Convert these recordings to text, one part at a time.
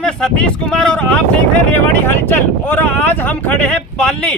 मैं सतीश कुमार और आप देख रहे हैं रेवाड़ी हलचल। और आज हम खड़े हैं पाली।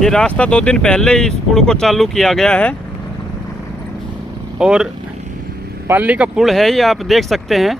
ये रास्ता 2 दिन पहले ही इस पुल को चालू किया गया है और पाली का पुल है ये, आप देख सकते हैं।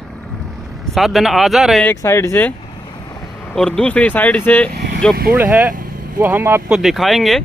साधन आ जा रहे हैं एक साइड से और दूसरी साइड से जो पुल है वो हम आपको दिखाएंगे।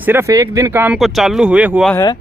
सिर्फ 1 दिन काम को चालू हुए हुआ है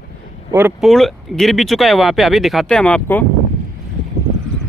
और पुल गिर भी चुका है वहाँ पे, अभी दिखाते हैं हम आपको।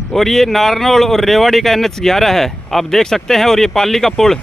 और ये नारनौल और रेवाड़ी का NH 11 है, आप देख सकते हैं। और ये पाली का पुल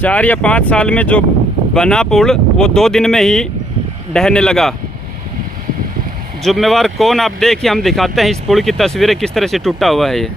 4 या 5 साल में जो बना पुल वो 2 दिन में ही ढहने लगा। जिम्मेवार कौन, आप देखिए, हम दिखाते हैं इस पुल की तस्वीरें किस तरह से टूटा हुआ है। ये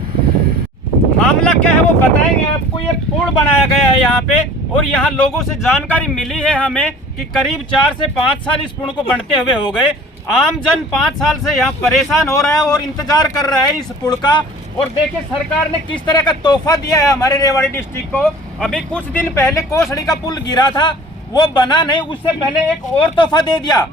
मामला क्या है वो बताएंगे आपको। ये पुल बनाया गया है यहाँ पे और यहाँ लोगों से जानकारी मिली है हमें कि करीब 4 से 5 साल इस पुल को बनते हुए हो गए। आम जन 5 साल से यहाँ परेशान हो रहा है और इंतजार कर रहा है इस पुल का। और देखिए सरकार ने किस तरह का तोहफा दिया है हमारे रेवाड़ी डिस्ट्रिक्ट को। अभी कुछ दिन पहले कोसड़ी का पुल गिरा था, वो बना नहीं, उससे पहले एक और तोहफा दे दिया।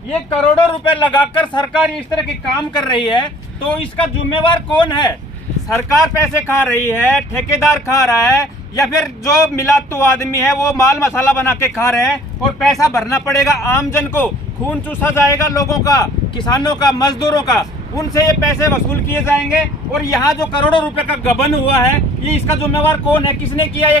ये करोड़ों रुपए लगाकर सरकार इस तरह के काम कर रही है, तो इसका जिम्मेवार कौन है? सरकार पैसे खा रही है, ठेकेदार खा रहा है, या फिर जो मिलातू आदमी है वो माल मसाला बना के खा रहे हैं और पैसा भरना पड़ेगा आम जन को। खून चूसा जाएगा लोगों का, किसानों का, मजदूरों का, उनसे ये पैसे वसूल किए जाएंगे। और यहाँ जो करोड़ों रुपए का गबन हुआ है, ये इसका जिम्मेवार कौन है? किसने किया ये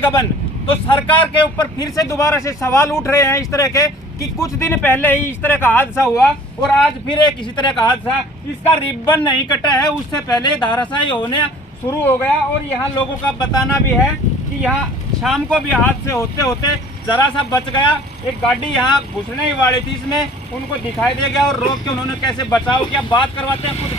गबन? तो सरकार के ऊपर फिर से दोबारा से सवाल उठ रहे हैं इस तरह के कि कुछ दिन पहले ही इस तरह का हादसा हुआ और आज फिर एक इसी तरह का हादसा। इसका रिबन नहीं कटा है, उससे पहले धराशायी होने शुरू हो गया। और यहाँ लोगों का बताना भी है कि यहाँ शाम को भी हादसे होते होते जरा सा बच गया। एक गाड़ी यहाँ घुसने ही वाली थी, इसमें उनको दिखाई दे गया और रोक के उन्होंने कैसे बचाव किया। बात करवाते हैं, कुछ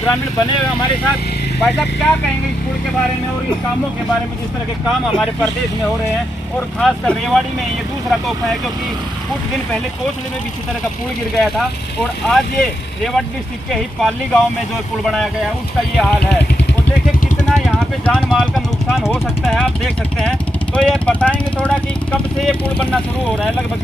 ग्रामीण बने हुए हमारे साथ। भाई साहब क्या कहेंगे इस पुल के बारे में और इन कामों के बारे में, जिस तरह के काम हमारे प्रदेश में हो रहे हैं और खासकर रेवाड़ी में ये दूसरा तोहफा है, क्योंकि कुछ दिन पहले कोसली में भी इसी तरह का पुल गिर गया था और आज ये रेवाड़ी डिस्ट्रिक्ट के ही पाली गाँव में जो पुल बनाया गया है उसका ये हाल है। और देखिए कितना यहाँ पे जान माल का नुकसान हो सकता है, आप देख सकते हैं। तो ये बताएंगे थोड़ा कि कब से ये पुल बनना शुरू हो रहा है, लगभग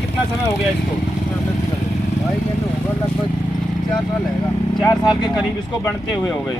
कितना समय हो गया इसको? भाई होगा लगभग 4 साल है। 4 साल के करीब इसको बनते हुए हो गए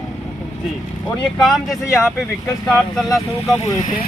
जी। और ये काम जैसे यहाँ पे व्हीकल स्टार्ट चलना शुरू कब हुए थे?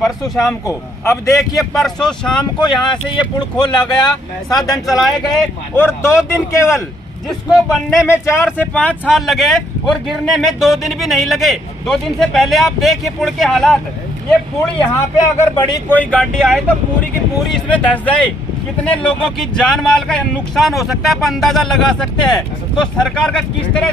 परसों शाम को। अब देखिए परसों शाम को यहाँ से ये पुल खोला गया, साधन चलाए गए और 2 दिन केवल, जिसको बनने में 4 से 5 साल लगे और गिरने में 2 दिन भी नहीं लगे। 2 दिन से पहले आप देखिए पुल के हालात। ये पुल यहाँ पे अगर बड़ी कोई गाड़ी आए तो पूरी की पूरी इसमें धंस जाए। कितने लोगों की जान माल का नुकसान हो सकता है, आप अंदाजा लगा सकते हैं। तो सरकार का किस तरह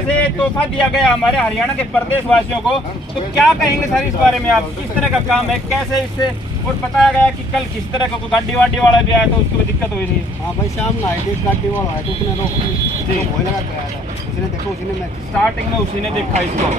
से तोहफा दिया गया हमारे हरियाणा के प्रदेश वासियों को, तो क्या कहेंगे सर इस बारे में आप? किस तरह का काम है, कैसे इससे? और बताया गया कि कल किस तरह का कोई गाड़ी वाड़ी वाला भी आया तो उसको भी दिक्कत हुई थी। हाँ भाई, शाम में आए थे गाड़ी वाला आया तो उसने रोक लगा के आया था, उसने देखा, उसी ने स्टार्टिंग में उसी ने देखा इसको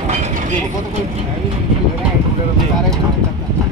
जी। वो तो कोई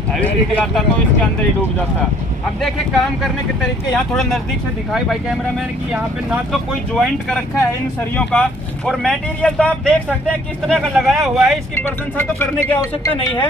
हैवी आता तो इसके अंदर ही डूब जाता। अब देखिए काम करने के तरीके, यहाँ थोड़ा नजदीक से दिखाई भाई कैमरामैन की, यहाँ पे ना तो कोई ज्वाइंट कर रखा है इन सरियों का और मटेरियल तो आप देख सकते हैं किस तरह का लगाया हुआ है। इसकी प्रशंसा तो करने की आवश्यकता नहीं है,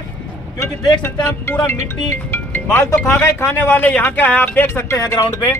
क्योंकि देख सकते हैं आप पूरा मिट्टी माल तो खा गए खाने वाले। यहाँ क्या है आप देख सकते हैं ग्राउंड पे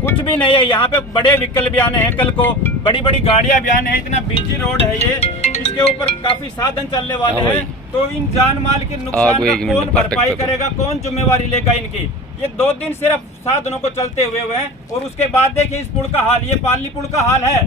कुछ भी नहीं है। यहाँ पे बड़े व्हीकल भी आने हैं, कल को बड़ी बड़ी गाड़ियां भी आने हैं। इतना बिजी रोड है ये, इसके ऊपर काफी साधन चलने वाले हैं। तो इन जान माल के नुकसान का कौन भरपाई करेगा, कौन जिम्मेवारी लेगा इनकी? ये 2 दिन सिर्फ साधनों को चलते हुए हैं और उसके बाद देखिए इस पुल का हाल, ये पाली पुल का हाल है।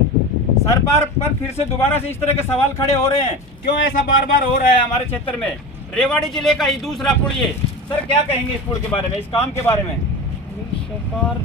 सरकार पर फिर से दोबारा से इस तरह के सवाल खड़े हो रहे हैं, क्यों ऐसा बार बार हो रहा है हमारे क्षेत्र में? रेवाड़ी जिले का ही दूसरा पुल ये। सर क्या कहेंगे इस पुल के बारे में, इस काम के बारे में? सरकार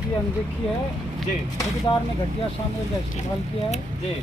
की अनदेखी है जी, ठेकेदार ने घटिया सामने का इस्तेमाल किया है जी।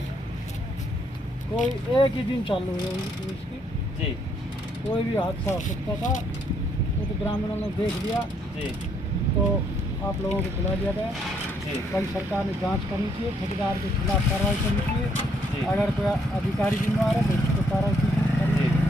कोई एक ही दिन चालू है इसकी जी, कोई भी हादसा हो सकता था, वो तो ग्रामीणों ने देख लिया जी, तो आप लोगों को बुला दिया गया जी। कल सरकार ने जांच करनी चाहिए, ठेकेदार के खिलाफ कार्रवाई करनी चाहिए। अगर कोई अधिकारी जिम्मेवार है तो उसको कार्रवाई करनी।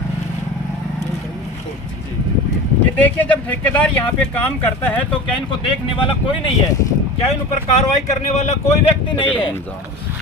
ये देखिए जब ठेकेदार यहाँ पे काम करता है तो क्या इनको देखने वाला कोई नहीं है? क्या इन ऊपर कार्रवाई करने वाला कोई व्यक्ति नहीं है?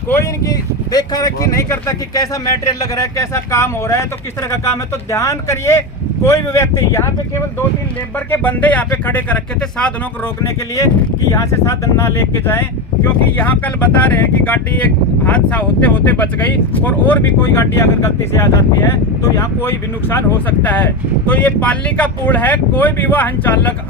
कोई इनकी देखा रखी नहीं करता कि कैसा मटेरियल लग रहा है, कैसा काम हो रहा है, तो किस तरह का काम है। तो ध्यान करिए कोई भी व्यक्ति यहाँ पे केवल 2-3 लेबर के बंदे यहाँ पे खड़े कर रखे थे साधनों को रोकने के लिए कि यहाँ से साधन ना लेके जाएं, क्योंकि यहाँ कल बता रहे हैं कि गाड़ी एक हादसा होते होते बच गई और भी कोई गाड़ी अगर गलती से आ जाती है तो यहाँ कोई भी नुकसान हो सकता है। तो ये पाली का पुल है, कोई भी वाहन चालक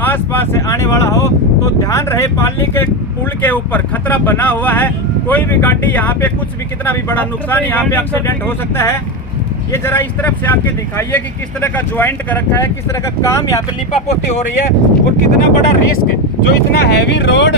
आसपास से आने वाला हो तो ध्यान रहे, पाली के पुल के ऊपर खतरा बना हुआ है। कोई भी गाड़ी यहाँ पे कुछ भी कितना भी बड़ा नुकसान यहाँ पे एक्सीडेंट हो सकता है। ये जरा इस तरफ से आके दिखाइए कि किस तरह का ज्वाइंट कर रखा है, किस तरह का काम यहाँ पे लिपा पोती हो रही है और कितना बड़ा रिस्क, जो इतना हैवी रोड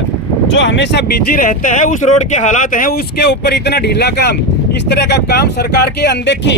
जो हमेशा बिजी रहता है उस रोड के हालात हैं, उसके ऊपर इतना ढीला काम, इस तरह का काम सरकार की अनदेखी।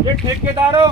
ये ठेकेदारों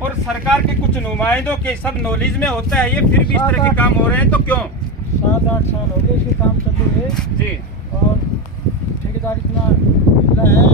और सरकार के कुछ नुमाइंदों के सब नॉलेज में होता है ये, फिर भी इस तरह के काम हो रहे हैं तो क्यों? 7-8 साल हो गए इसके काम चलते हुए जी, और ठेकेदार इतना ढीला है,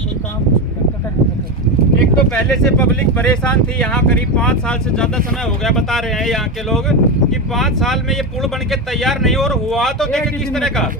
कोई काम कर नहीं सकते। एक तो पहले से पब्लिक परेशान थी, यहाँ करीब 5 साल से ज्यादा समय हो गया, बता रहे हैं यहाँ के लोग कि 5 साल में ये पुल बन के तैयार नहीं और हुआ तो देखे किस तरह का।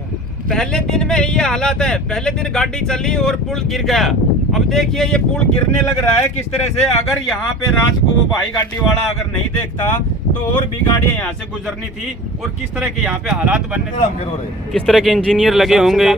पहले दिन में ही ये हालात है, पहले दिन गाड़ी चली और पुल गिर गया। अब देखिए ये पुल गिरने लग रहा है किस तरह से। अगर यहाँ पे रात को वो भाई गाड़ी वाला अगर नहीं देखता तो और भी गाड़ियां यहाँ से गुजरनी थी और किस तरह के यहाँ पे हालात बनने थे। किस तरह के इंजीनियर लगे होंगे,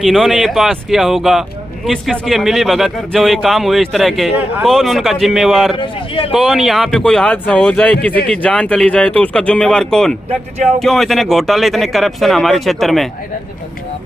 किन्होंने ये पास किया होगा, किस किस की मिली भगत जो ये काम हुए इस तरह के, कौन उनका जिम्मेवार, कौन यहाँ पे कोई हादसा हो जाए किसी की जान चली जाए तो उसका जिम्मेवार कौन? क्यों इतने घोटाले, इतने करप्शन हमारे क्षेत्र में?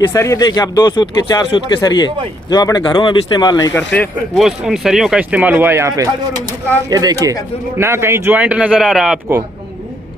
ये सरिये देखिए आप, 2 सूत के 4 सूत के सरिये जो अपने घरों में भी इस्तेमाल नहीं करते, वो उन सरियों का इस्तेमाल हुआ है यहाँ पे। ये देखिए ना कहीं ज्वाइंट नजर आ रहा है आपको।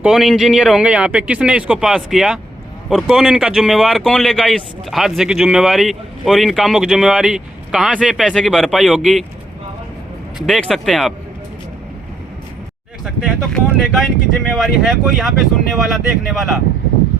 कौन इंजीनियर होंगे यहाँ पे, किसने इसको पास किया और कौन इनका जिम्मेवार, कौन लेगा इस हादसे की जिम्मेवारी और इन कामों की जिम्मेवारी? कहाँ से पैसे की भरपाई होगी? देख सकते हैं आप, देख सकते हैं। तो कौन लेगा इनकी जिम्मेवारी? है कोई यहाँ पे सुनने वाला, देखने वाला?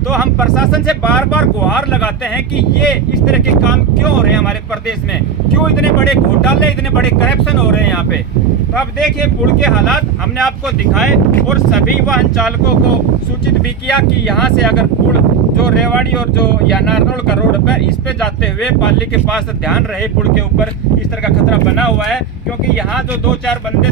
तो हम प्रशासन से बार बार गुहार लगाते हैं कि ये इस तरह के काम क्यों हो रहे हैं हमारे प्रदेश में, क्यों इतने बड़े घोटाले, इतने बड़े करप्शन हो रहे हैं यहाँ पे। तो अब देखिए पुल के हालात हमने आपको दिखाए और सभी वाहन चालकों को सूचित भी किया कि यहाँ से अगर पुल जो रेवाड़ी और जो या नारनौल का रोड पर इस पे जाते हुए पाली के पास ध्यान रहे, पुल के ऊपर इस तरह का खतरा बना हुआ है, क्योंकि यहाँ जो 2-4 बंदे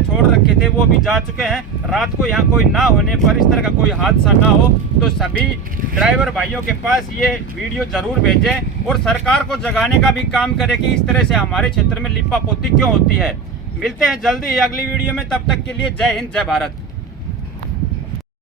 छोड़ रखे थे वो भी जा चुके हैं। रात को यहाँ कोई ना होने पर इस तरह का कोई हादसा ना हो तो सभी ड्राइवर भाइयों के पास ये वीडियो जरूर भेजें और सरकार को जगाने का भी काम करें कि इस तरह से हमारे क्षेत्र में लिपा पोती क्यों होती है। मिलते हैं जल्दी अगली वीडियो में, तब तक के लिए जय हिंद, जय भारत।